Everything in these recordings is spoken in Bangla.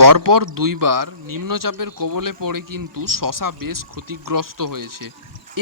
পরপর দুইবার নিম্নচাপের কবলে পড়ে কিন্তু শশা বেশ ক্ষতিগ্রস্ত হয়েছে।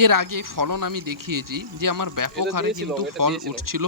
এর আগে ফলন আমি দেখিয়েছি যে আমার ব্যাপক হারে কিন্তু ফল উঠছিল,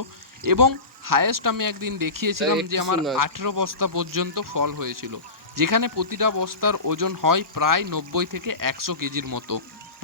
এবং হায়েস্ট আমি একদিন দেখিয়েছিলাম যে আমার 18 বস্তা পর্যন্ত ফল হয়েছিল, যেখানে প্রতিটা বস্তার ওজন হয় প্রায় 90 থেকে 100 কেজির মতো।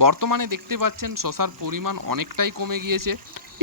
বর্তমানে দেখতে পাচ্ছেন শশার পরিমাণ অনেকটাই কমে গিয়েছে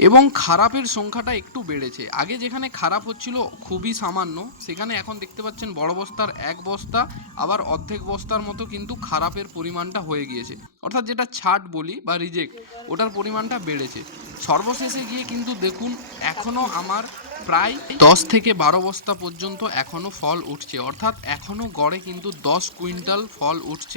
এবং খারাপের সংখ্যাটা একটু বেড়েছে। আগে যেখানে খারাপ হচ্ছিল খুবই সামান্য, সেখানে এখন দেখতে পাচ্ছেন বড় বস্তার 1 বস্তা, আবার অর্ধেক বস্তার মতো কিন্তু খারাপের পরিমাণটা হয়ে গিয়েছে। অর্থাৎ যেটা ছাট বলি বা রিজেক্ট, ওটার পরিমাণটা বেড়েছে। সর্বশেষে গিয়ে কিন্তু দেখুন এখনও আমার প্রায় 10 থেকে 12 বস্তা পর্যন্ত এখনও ফল উঠছে, অর্থাৎ এখনও গড়ে কিন্তু 10 কুইন্টাল ফল উঠছে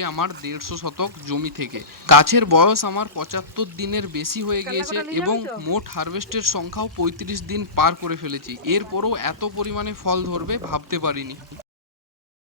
আমার 150 শতক জমি থেকে। গাছের বয়স আমার 75 দিনের বেশি হয়ে গিয়েছে এবং মোট হারভেস্টের সংখ্যাও 35 দিন পার করে ফেলেছি। এরপরও এত পরিমাণে ফল ধরবে ভাবতে পারিনি।